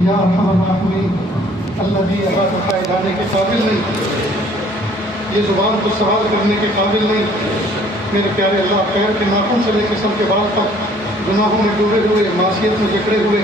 یا ارحم الراحمین الذی احاطہ پائے جانے کے قابل نہیں، یہ زبان کو سوال کرنے کے قابل نہیں۔ میرے پیارے اللہ، پیر کے ناخن سے لے کے سر کے بال تک گناہوں میں ڈوبے ہوئے، معصیت میں جکڑے ہوئے،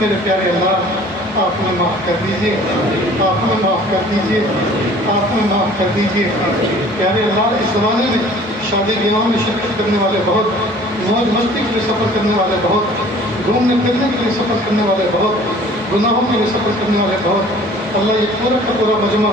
میرے پیارے اللہ آپ نے معاف کر دیجئے، آپ نے معاف کر دیجئے، آپ نے معاف کر دیجئے۔ پیارے اللہ، اس زمانے میں شادی بیاہوں میں شرکت کرنے والے بہت، موج مستی کے لیے سفر کرنے والے بہت، گھومنے پھرنے کے لیے سفر کرنے والے بہت، گناہوں کے لیے سفر کرنے والے بہت۔ اللہ یہ پورا کا پورا مجمع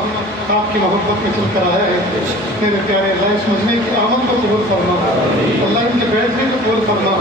آپ کی محبت میں چل کر آیا ہے۔ میرے پیارے اللہ، اس مجمع کی آمد کو قبول فرما، اللہ ان کے بیٹھنے کو قبول فرما۔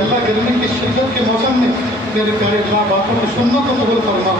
اللہ گرمی کی شدت کے موسم میں میرے پیارے اللہ باتوں کی سننے کو قبول فرما،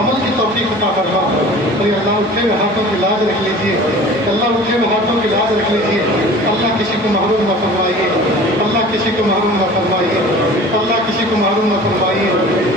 عمل کی توفیق عطا فرما۔ اور اللہ اٹھے ہوئے ہاتھوں کی لاج رکھ لیجیے، اللہ اٹھے ہوئے ہاتھوں کی لاج رکھ لیجیے۔ اللہ کسی کو محروم نہ فرمائیے، اللہ کسی کو محروم نہ فرمائیے، اللہ کسی کو محروم نہ فرمائیے۔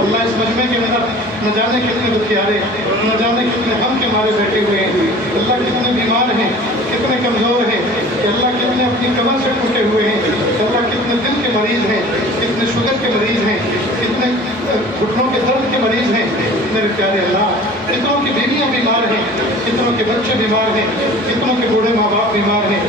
اللہ اس مجمع کے اندر نہ جانے کتنے دکھیارے، نہ جانے کتنے غم کے مارے بیٹھے ہوئے ہیں، اللہ کتنے بیمار ہیں، کتنے کمزور ہیں، اللہ کتنے اپنی کمر سے ٹوٹے ہوئے ہیں، اللہ کتنے دل کے مریض ہیں، کتنے شوگر کے مریض ہیں، کتنے گھٹنوں کے درد کے مریض ہیں۔ میرے پیارے اللہ، کتنوں کی بیویاں بیمار ہیں، کتنوں کے بچے بیمار ہیں، کتنوں کے بوڑھے ماں باپ بیمار ہیں۔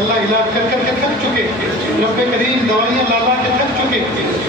اللہ علاج کر کر کے تھک چکے، رب کریم دوائیاں لا لا کے تھک چکے،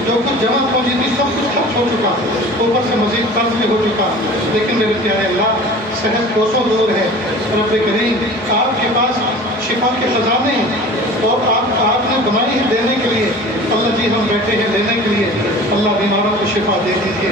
جو کچھ جمع پونجی تھی سب کچھ خرچ ہو چکا، اوپر سے مزید قرض بھی ہو چکا۔ لیکن میرے پیارے اللہ، صحت کوسوں دور ہے۔ رب کریم آپ کے پاس شفا کے خزانے ہیں، اور آپ نے بنائی ہے دینے کے لیے۔ اللہ جی ہم بیٹھے ہیں دینے کے لیے۔ اللہ بیماروں کو شفا دے دیجیے،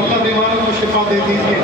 اللہ بیماروں کو شفا دے دیجیے،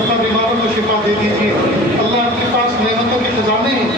اللہ بیماروں کو شفا دے دیجیے۔ اللہ آپ کے پاس نعمتوں کے خزانے ہیں،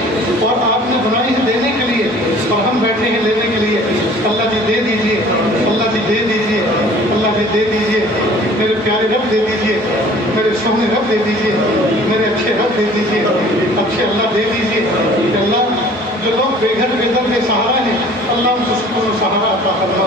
اور آپ نے بنائی ہے دینے کے لیے، اور ہم بیٹھے ہیں لینے کے لیے۔ اللہ جی دے دیجیے، اللہ جی دے دیجیے، اللہ جی دے دیجیے۔ میرے پیارے رب دے دیجیے، میرے سونے رب دے دیجیے، میرے اچھے رب دے دیجیے، اچھے اللہ دے دیجیے۔ اللہ جو لوگ بے گھر بے در بے سہارا ہیں، اللہ ان کو سکون و سہارا عطا فرما۔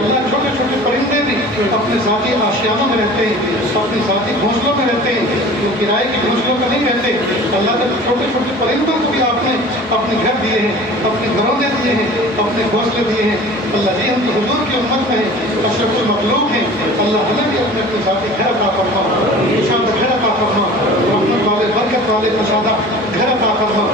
اللہ چھوٹے چھوٹے پرندے بھی اپنے ذاتی آشیانوں میں رہتے ہیں، اپنی ذاتی گھونسلوں میں رہتے ہیں، جو کرائے کی گھونسلوں میں نہیں رہتے۔ اللہ تعالیٰ چھوٹے چھوٹے پرندوں کو بھی آپ نے اپنے گھر دیے ہیں، اپنے گھرونے دیے ہیں، اپنے گھونسلے دیے ہیں۔ اللہ جی ہم تو حضور کی امت میں ہیں، اشرف المخلوق ہیں۔ اللہ ہمیں بھی اپنے اپنے ذاتی گھر عطا فرما، کشادہ گھر عطا فرما، رحمت والے برکت والے کشادہ گھر عطا فرما،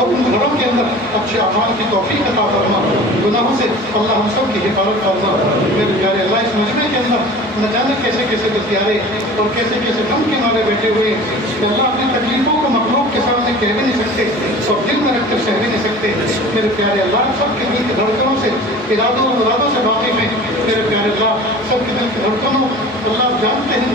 اور ان گھروں کے اندر اچھے اعمال کی توفیق عطا فرما۔ گناہوں سے اللہ ہم سب کی حفاظت فرما۔ میرے پیارے اللہ، اس مجمع کے اندر نہ جانے کیسے کیسے دکھیارے اور کیسے کیسے غم کے مارے بیٹھے ہوئے ہیں کہ اللہ اپنی تکلیفوں کو مخلوق کے سامنے کہہ بھی نہیں سکتے اور دل میں رکھ کر سہ بھی نہیں سکتے۔ میرے پیارے اللہ، سب کے دل کی دھڑکنوں سے، ارادوں اور مرادوں سے واقف ہیں۔ میرے پیارے اللہ، سب کے دل کی دھڑکنوں اللہ آپ جانتے ہیں، ان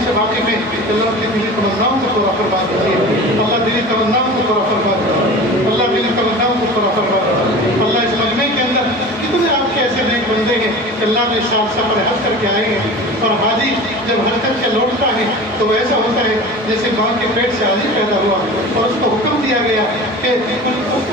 سے واقف ہیں۔ اللہ اپنی دلی تمناؤں کو پورا فرما دیجیے، اللہ دلی تمناؤں کو پورا فرما دیجیے، اللہ دلی تمناؤں کو پورا فرما دیجیے۔ اللہ اس مجمع کے اندر کتنے آپ کے ایسے نیک بندے ہیں کہ اللہ نے سال سفر حج کر کے آئے ہیں، اور حاجی جب حج کر کے لوٹتا ہے تو ایسا ہوتا ہے جیسے ماں کے پیٹ سے حاجی پیدا ہوا، اور اس کو حکم دیا گیا کہ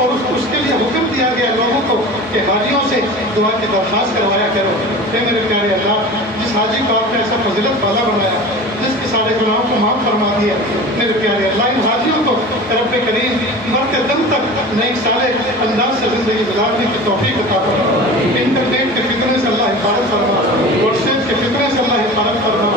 اور اس کے لیے حکم دیا گیا لوگوں کو کہ حاجیوں سے دعا کی درخواست کروایا کرو۔ اے میرے پیارے اللہ، جس حاجی کو آپ نے ایسا فضیلت والا بنایا، جس کے سارے گناہوں کو معاف فرما دیا، میرے پیارے اللہ ان حاجیوں کو رب کریم مرتے دم تک نئے سارے انداز سے زندگی گزارنے کی توفیق عطا فرما۔ انٹرنیٹ کے فتنے سے اللہ حفاظت فرما، واٹس ایپ کے فتنے سے اللہ حفاظت فرما،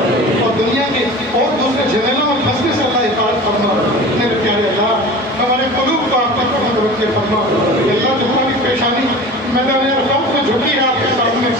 اور دنیا کے اور دوسرے جھمیلوں میں پھنسنے سے اللہ حفاظت فرما۔ میرے پیارے اللہ، ہمارے قلوب کو آپ پر رکھ کے فرما۔ اللہ جو ہماری پیشانی میدان عرفات میں جھکی ہے آپ کے سامنے،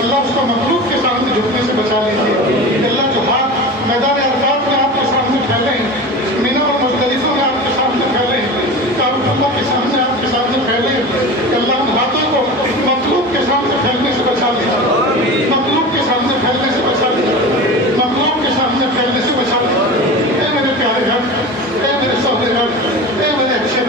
اللہ اس کو مخلوق کے سامنے جھکنے سے بچا لیجیے۔ اللہ جو ہاتھ میدان عرفات میں آپ کے سامنے پھیلے ہیں، مینا اور مزدلفہ میں آپ کے سامنے پھیلے ہیں، کعبۃ کے سامنے آپ کے سامنے پھیلے ہیں، اللہ ان ہاتھوں کو مخلوق کے سامنے پھیلنے سے بچا لیجیے، مخلوق کے سامنے پھیلنے سے بچا لیجیے، مخلوق کے سامنے پھیلنے سے بچا لیجیے۔ اے میرے پیارے رب، اے میرے سونے رب، اے میرے اچھے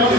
رب،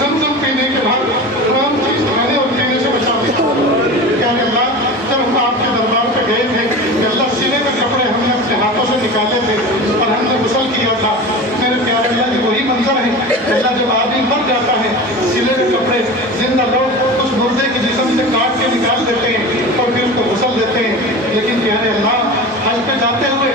زمزم پینے کے بعد تمام چیز کھانے اور پینے سے بچا لیجیے۔ پیارے اللہ، جب ہم آپ کے دربار پہ گئے تھے کہ اللہ سینے میں کپڑے ہم نے اپنے ہاتھوں سے نکالے تھے اور ہم نے غسل کیا تھا، میرے پیارے اللہ یہ وہی منظر ہے۔ اللہ جب آدمی مر جاتا ہے، سلے ہوئے کپڑے زندہ لوگ اس مردے کے جسم سے کاٹ کے نکال دیتے ہیں اور پھر اس کو غسل دیتے ہیں، لیکن پیارے اللہ حج پہ جاتے ہوئے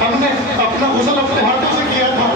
ہم نے اپنا غسل اپنے ہاتھوں سے کیا تھا۔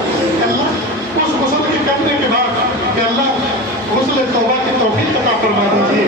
اللہ اس غسل کے کرنے کے بعد کہ اللہ غسل توبہ کی توفیق عطا فرما دیجیے،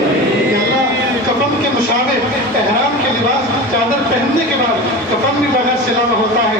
کہ اللہ کفن کے مشابہ احرام کے لباس چادر پہننے کے بعد کفن بھی بغیر سلا ہوتا ہے،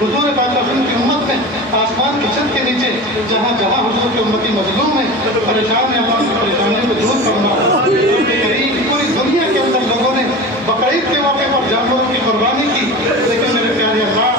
حضور پاک کی امت میں آسمان کی چھت کے نیچے جہاں جہاں حضور کی امتی مظلوم ہے، پریشان ہے، اللہ کی پریشانی کو دور کرنا۔ قریب پوری دنیا کے اندر لوگوں نے بقرعید کے موقع پر جانوروں کی قربانی کی، لیکن میرے پیارے اللہ،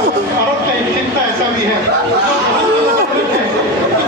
عرب کا ایک خطہ ایسا بھی ہے بہت متبادل ہے،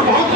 بہت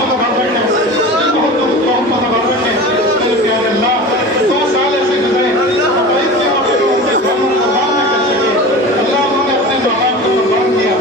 متبادل ہے۔ میرے پیارے اللہ، 2 سال ایسے گزرے بقرعید کے موقع پر ان کے جانور قربان نہ کر سکے، اللہ انہوں نے اپنے ماں باپ کو قربان کیا،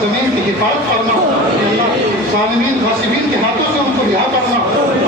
زمین کی حفاظت کرنا، ظالمین غاصبین کے ہاتھوں سے ان کو رہا کرنا،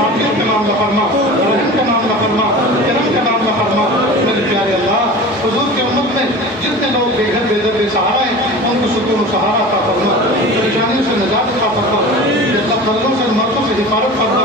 عافیت کا نام نہ فرما، رحم کا نام نہ فرما، کرم کا نام نہ فرما۔ میرے پیارے اللہ، حضور کی امت میں جتنے لوگ بے گھر بے در بے سہارا ہیں، ان کو سکون و سہارا عطا فرما، پریشانیوں سے نجات عطا فرما، اللہ قدروں سے مردوں سے حفاظت کرنا۔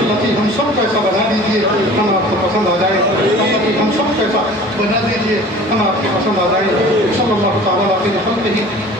اللہ کی ہم سب کو ایسا بنا دیجیے ہم آپ کو پسند آ جائے، اللہ کی ہم سب کو ایسا بنا دیجیے ہم آپ کو پسند آ جائے۔ صلی اللہ تعالیٰ علیہ وسلم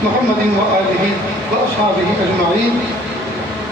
محمد وآلہ وأصحابہ اجمعین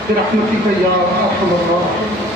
برحمتک یا ارحم الراحمین۔